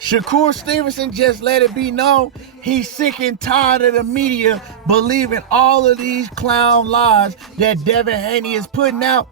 Shakur Stevenson just let it be known he's sick and tired of the media believing all of these clown lies that Devin Haney is putting out.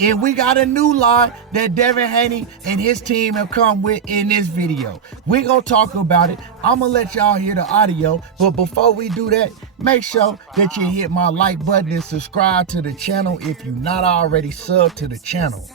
And we got a new lie that Devin Haney and his team have come with in this video. We're going to talk about it. I'm going to let y'all hear the audio. But before we do that, make sure that you hit my like button and subscribe to the channel if you're not already subbed to the channel.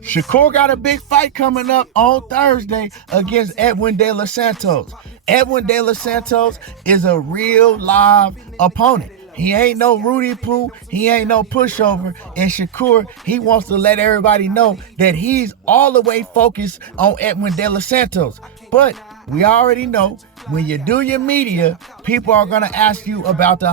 Shakur got a big fight coming up on Thursday against Edwin De Los Santos. Edwin De Los Santos is a real live opponent. He ain't no Rudy Poo, he ain't no pushover, and Shakur, he wants to let everybody know that he's all the way focused on Edwin De Los Santos. But we already know when you do your media, people are going to ask you about the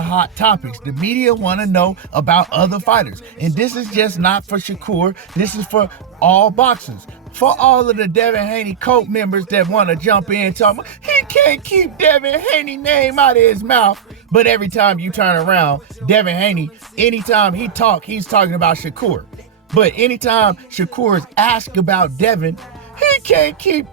hot topics. The media want to know about other fighters. And this is just not for Shakur. This is for all boxers. For all of the Devin Haney cult members that want to jump in and talk about, he can't keep Devin Haney's name out of his mouth. But every time you turn around, Devin Haney, anytime he talk, he's talking about Shakur. But anytime Shakur is asked about Devin, he can't keep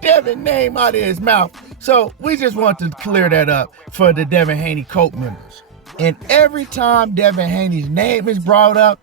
Devin's name out of his mouth. So we just want to clear that up for the Devin Haney cult members. And every time Devin Haney's name is brought up,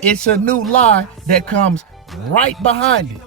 it's a new lie that comes right behind it.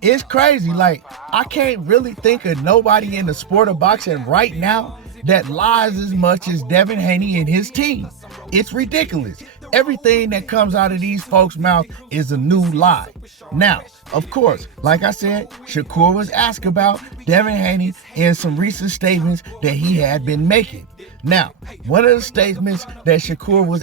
It's crazy. Like, I can't really think of nobody in the sport of boxing right now that lies as much as Devin Haney and his team. It's ridiculous. Everything that comes out of these folks' mouth is a new lie. Now, of course, like I said, Shakur was asked about Devin Haney in some recent statements that he had been making. Now, one of the statements that Shakur was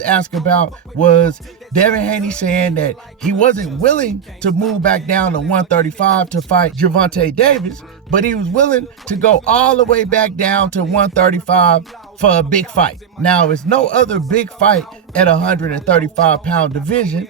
asked about was Devin Haney saying that he wasn't willing to move back down to 135 to fight Gervonta Davis, but he was willing to go all the way back down to 135 for a big fight. Now, it's no other big fight at 135-pound division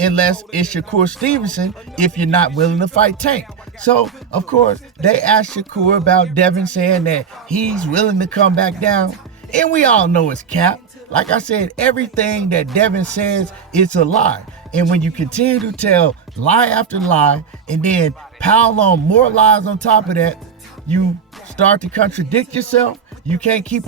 unless it's Shakur Stevenson if you're not willing to fight Tank. So, of course, they asked Shakur about Devin saying that he's willing to come back down. And we all know it's cap. Like I said, everything that Devin says, it's a lie. And when you continue to tell lie after lie and then pile on more lies on top of that, you start to contradict yourself. You can't keep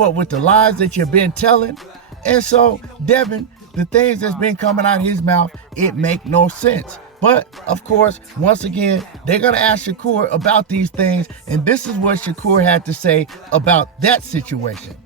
up with the lies that you've been telling. And so, Devin, the things that's been coming out of his mouth, it make no sense. But, of course, once again, they're going to ask Shakur about these things. And this is what Shakur had to say about that situation.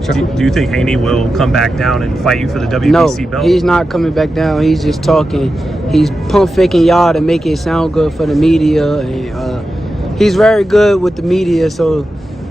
Do you think Haney will come back down and fight you for the WBC belt? No, he's not coming back down. He's just talking. He's pump faking y'all to make it sound good for the media. And he's very good with the media, so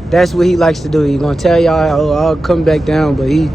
that's what he likes to do. He's going to tell y'all, oh, I'll come back down. But he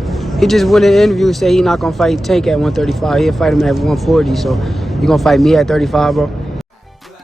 just went in an interview and said he's not going to fight Tank at 135. He'll fight him at 140. So you going to fight me at 35, bro?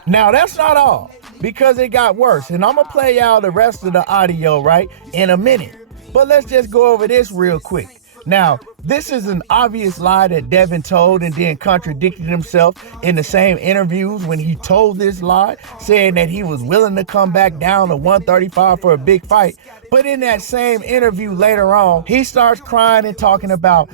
Now, that's not all, because it got worse. And I'm going to play y'all the rest of the audio, right, in a minute. But let's just go over this real quick. Now, this is an obvious lie that Devin told and then contradicted himself in the same interviews when he told this lie, saying that he was willing to come back down to 135 for a big fight. But in that same interview later on, he starts crying and talking about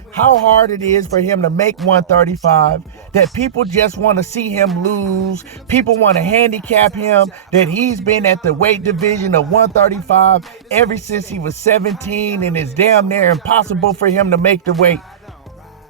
how hard it is for him to make 135, that people just want to see him lose. People want to handicap him, that he's been at the weight division of 135 ever since he was 17 and it's damn near impossible for him to make the weight.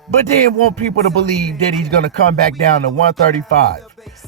But then want people to believe that he's going to come back down to 135.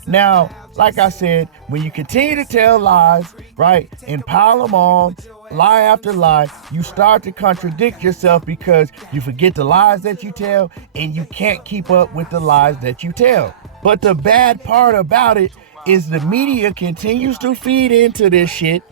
Now, like I said, when you continue to tell lies, right, and pile them on, lie after lie, you start to contradict yourself because you forget the lies that you tell and you can't keep up with the lies that you tell. But the bad part about it is the media continues to feed into this shit,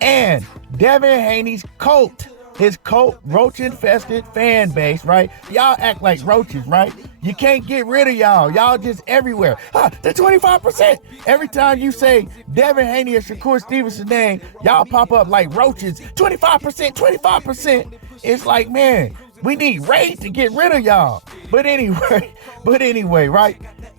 and Devin Haney's cult, his cult roach-infested fan base, right? Y'all act like roaches, right? You can't get rid of y'all. Y'all just everywhere. The 25%. Every time you say Devin Haney or Shakur Stevenson's name, y'all pop up like roaches. 25%, 25%. It's like, man, we need Raid to get rid of y'all. But anyway, right?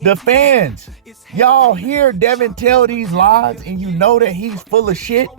The fans, y'all hear Devin tell these lies and you know that he's full of shit,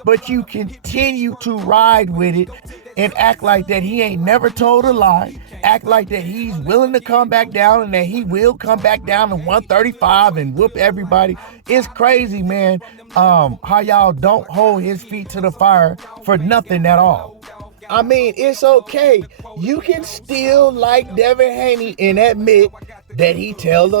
but you continue to ride with it and act like that he ain't never told a lie, act like that he's willing to come back down and that he will come back down to 135 and whoop everybody. It's crazy, man, how y'all don't hold his feet to the fire for nothing at all. I mean, it's okay. You can still like Devin Haney and admit that he tells a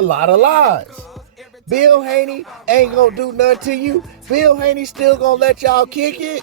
lot of lies. Bill Haney ain't gonna do nothing to you. Bill Haney still gonna let y'all kick it.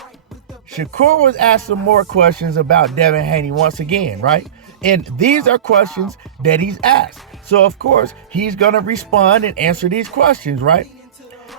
Shakur was asked some more questions about Devin Haney once again, right? And these are questions that he's asked. So, of course, he's going to respond and answer these questions, right?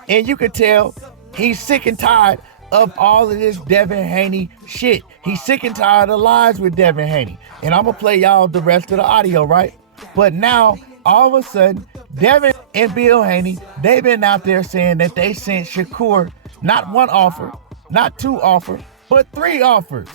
And you can tell he's sick and tired of all of this Devin Haney shit. He's sick and tired of lies with Devin Haney. And I'm going to play y'all the rest of the audio, right? But now, all of a sudden, Devin and Bill Haney, they've been out there saying that they sent Shakur not one offer, not two offers, but 3 offers.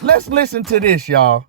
Let's listen to this, y'all.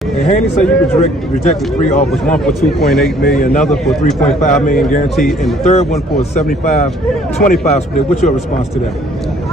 And Haney said you rejected 3 offers, one for $2.8 million, another for $3.5 million guaranteed, and the third one for a 75-25 split. What's your response to that?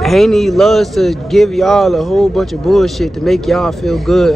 Haney loves to give y'all a whole bunch of bullshit to make y'all feel good.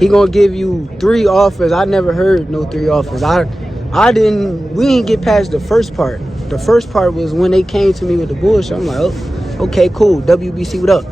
He gonna give you 3 offers. I never heard no 3 offers. We didn't get past the first part. The first part was when they came to me with the bullshit. I'm like, oh, okay, cool. WBC, what up?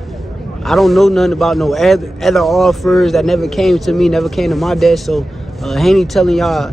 I don't know nothing about no other offers that never came to me, never came to my desk. So Haney telling y'all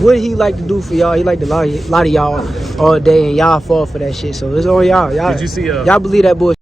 what he like to do for y'all. He like to lie to y'all all day, and y'all fall for that shit. So it's on y'all. Did you see y'all believe that bullshit?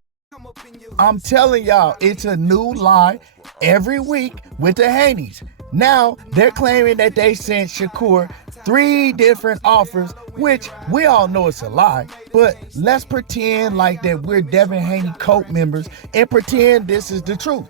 I'm telling y'all, it's a new lie every week with the Haneys. Now they're claiming that they sent Shakur 3 different offers, which we all know it's a lie, but let's pretend like that we're Devin Haney cult members and pretend this is the truth.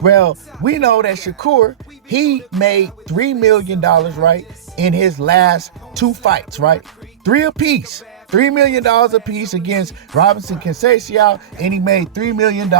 Well, we know that Shakur, he made $3 million, right, in his last 2 fights, right? 3 apiece. $3 million apiece against Robinson Conceição, and he made $3 million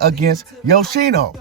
against Yoshino.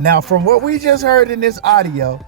Now, from what we just heard in this audio,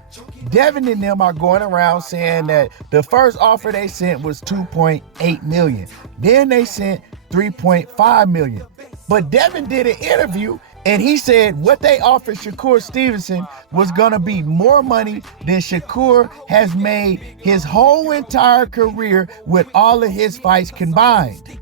Devin and them are going around saying that the first offer they sent was $2.8 million. Then they sent $3.5 million. But Devin did an interview and he said what they offered Shakur Stevenson was going to be more money than Shakur has made his whole entire career with all of his fights combined.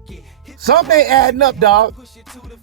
Something ain't adding up, dog.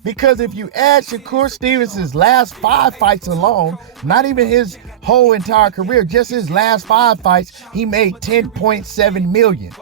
Because if you add Shakur Stevenson's last 5 fights alone, not even his whole entire career, just his last 5 fights, he made $10.7 million.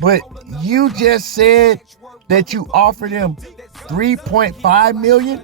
But you just said that you offered him $3.5 million?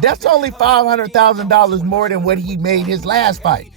That's only $500,000 more than what he made his last fight.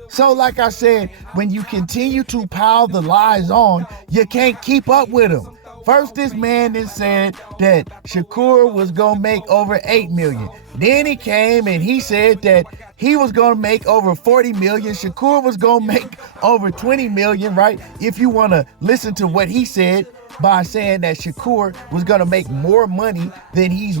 So like I said, when you continue to pile the lies on, you can't keep up with them. First, this man then said that Shakur was going to make over $8 million. Then he came and he said that he was going to make over $40 million. Shakur was going to make over $20 million, right? If you want to listen to what he said by saying that Shakur was going to make more money than he's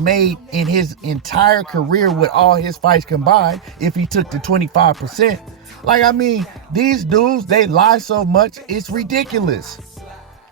made in his entire career with all his fights combined if he took the 25%. Like, I mean, these dudes, they lie so much, it's ridiculous.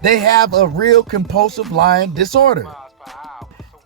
They have a real compulsive lying disorder.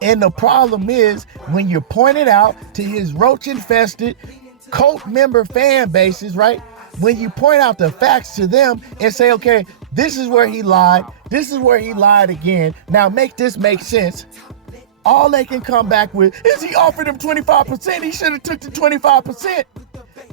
And the problem is when you point it out to his roach-infested cult member fan bases, right? When you point out the facts to them and say, okay, this is where he lied. This is where he lied again. Now make this make sense. All they can come back with is he offered him 25%. He should have took the 25%.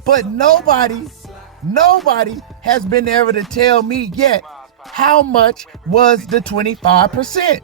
But nobody has been able to tell me yet how much was the 25%.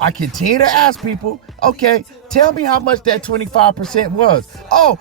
I continue to ask people, okay, tell me how much that 25% was. Oh.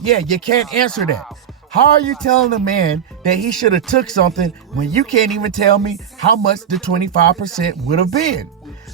Yeah, you can't answer that. How are you telling a man that he should have took something when you can't even tell me how much the 25% would have been?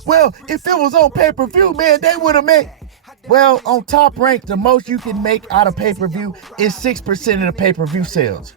Well, if it was on pay-per-view, man, they would have made... Well, on Top Rank, the most you can make out of pay-per-view is 6% of the pay-per-view sales.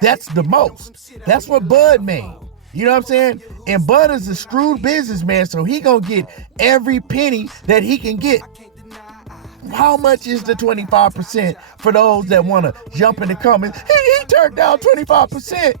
That's the most. That's what Bud made. You know what I'm saying? And Bud is a shrewd businessman, so he gonna get every penny that he can get. How much is the 25% for those that want to jump in the comments? He turned down 25%.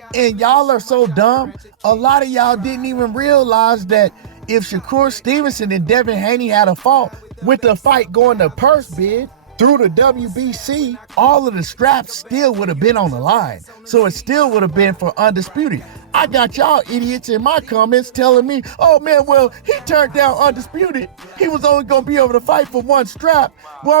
And y'all are so dumb. A lot of y'all didn't even realize that if Shakur Stevenson and Devin Haney had a fault with the fight going to purse bid, through the WBC, all of the straps still would have been on the line. So it still would have been for Undisputed. I got y'all idiots in my comments telling me, oh man, well, he turned down Undisputed. He was only going to be able to fight for one strap. Why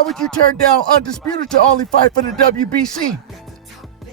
would you turn down Undisputed to only fight for the WBC?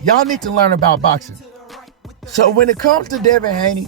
Y'all need to learn about boxing. So when it comes to Devin Haney,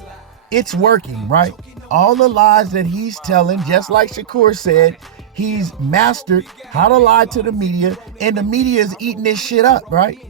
it's working, right? All the lies that he's telling, just like Shakur said, he's mastered how to lie to the media, and the media is eating this shit up, right?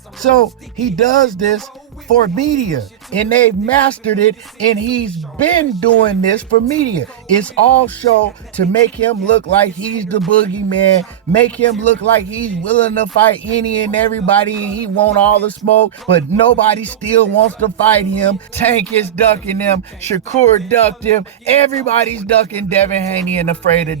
So he does this for media, and they've mastered it, and he's been doing this for media. It's all show to make him look like he's the boogeyman, make him look like he's willing to fight any and everybody, and he want all the smoke, but nobody still wants to fight him. Tank is ducking him, Shakur ducked him, everybody's ducking Devin Haney and afraid of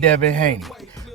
Devin Haney.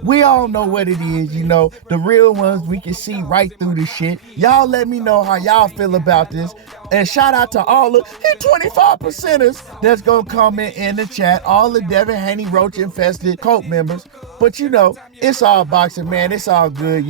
We all know what it is, the real ones, we can see right through the shit. Y'all let me know how y'all feel about this. And shout out to all the 25%ers that's gonna comment in the chat, all the Devin Haney roach-infested cult members. But it's all boxing, man. It's all good,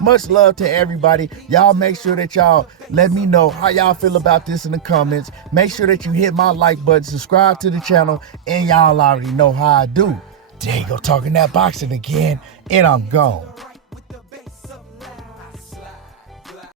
Much love to everybody. Y'all make sure that y'all let me know how y'all feel about this in the comments. Make sure that you hit my like button, subscribe to the channel, and y'all already know how I do. There you go, talking that boxing again, and I'm gone.